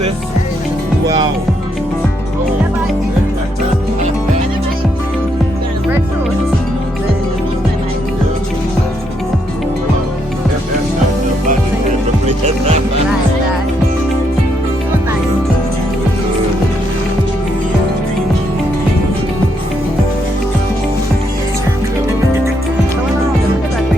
Wow.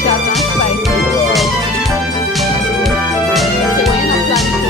Shot and spicy. So when you not planning to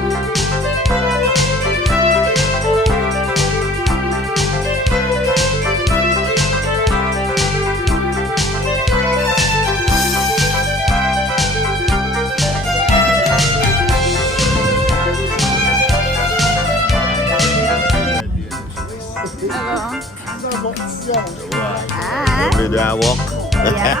walk. Yeah.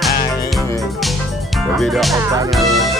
The video up on the road.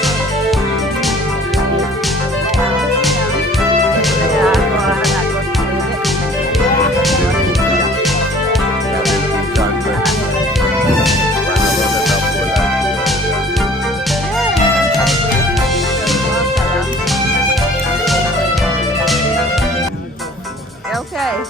Okay.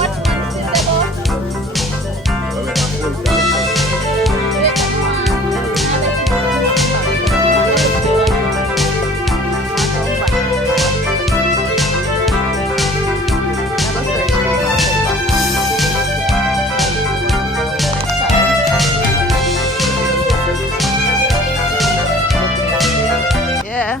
Yeah.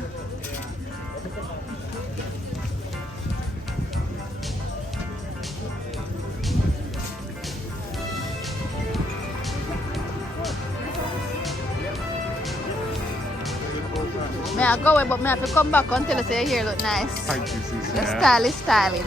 May I go away, but may I have to come back until I say your hair look nice. Thank you, sis. Your style is styling.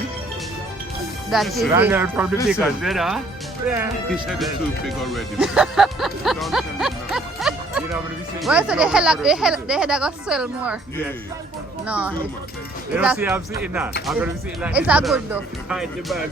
That is Right it. there from the big one, huh? He said it's too big already. Don't tell him nothing. You know what I'm saying? Why so the head I got swell more? Yeah. No. You don't see I'm sitting now. I'm going to be sitting like It's this. a good look. Behind the back.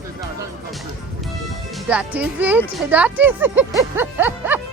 That is it. That is it.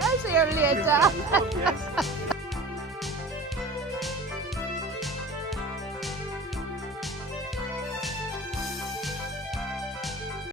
I'll see you later. Yes.